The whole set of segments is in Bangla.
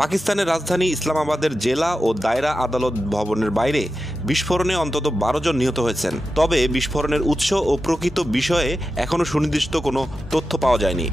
পাকিস্তানের রাজধানী ইসলামাবাদের জেলা ও দায়রা আদালত ভবনের বাইরে বিস্ফোরণে অন্তত 12 জন নিহত হয়েছেন। তবে বিস্ফোরণের উৎস ও প্রকৃত বিষয়ে এখনও সুনির্দিষ্ট কোনো তথ্য পাওয়া যায়নি।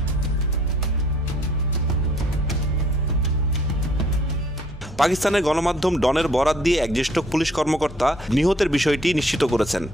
পাকিস্তানের গণমাধ্যম ডনের বরাত দিয়ে এক জ্যেষ্ঠ পুলিশ কর্মকর্তা নিহতের বিষয়টি নিশ্চিত করেছেন।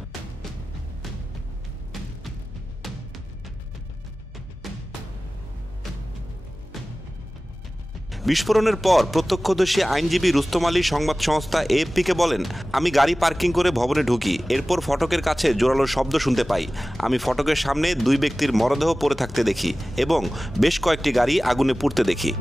বিস্ফোরণের পর প্রত্যক্ষদর্শী আইনজীবী রুস্তম আলী সংবাদ সংস্থা এএফপিকে বলেন, আমি গাড়ি পার্কিং করে ভবনে ঢুকি। এরপর ফটকের কাছে জোরালো শব্দ শুনতে পাই। আমি ফটকের সামনে 2 ব্যক্তির মরদেহ পড়ে থাকতে দেখি এবং বেশ কয়েকটি গাড়ি আগুনে পুড়তে দেখি।